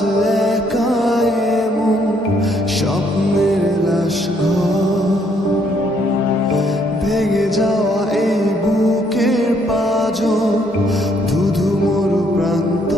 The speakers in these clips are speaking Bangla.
একা এমন স্বপ্নের লাশ ঘর, ভেঙে যাওয়া এই বুকের পাঁজর, ধুধু মরু প্রান্ত।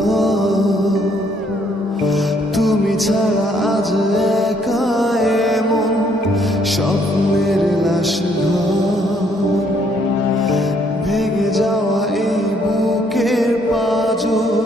তুমি ছাড়া আজ একা এমন স্বপ্নের লাশ ঘর, ভেঙে যাওয়া এই বুকের পাঁজর,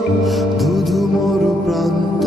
ধুধু মরু প্রান্ত।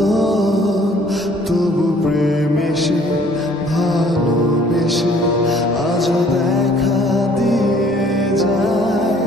তবু প্রেম এসে ভালোবেসে আজও দেখা দিয়ে যায়।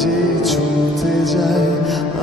যে ছুঁতে যায়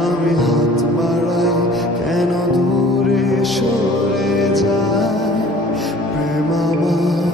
আমি হাত বাড়াই, কেন দূরে সরে যায়। প্রেম আমার,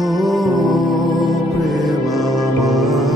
ও প্রেম আমার,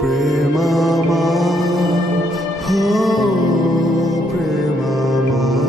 প্রেম আমার, ও প্রেম আমার।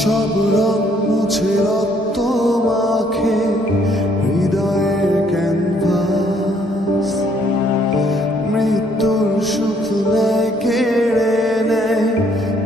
সব রং মুছে রক্ত মাখে হৃদয়ের ক্যানভাস, মৃত্যুর সুখ নেয় কেড়ে নেয়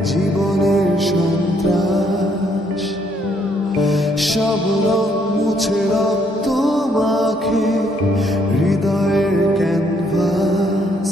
জীবনের সন্ত্রাস। সব রং মুছে রক্ত মাখে হৃদয়ের ক্যানভাস,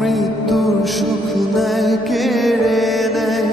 মৃত্যুর সুখ নেয় কেড়ে নেয়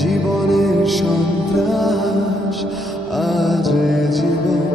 জীবনের সন্ত্রাস। আজ জীবন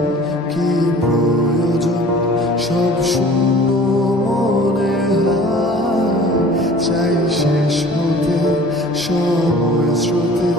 কি প্রয়োজন, সব শূন্য মনে হয়। চাই শেষ হতে সময় স্রোতে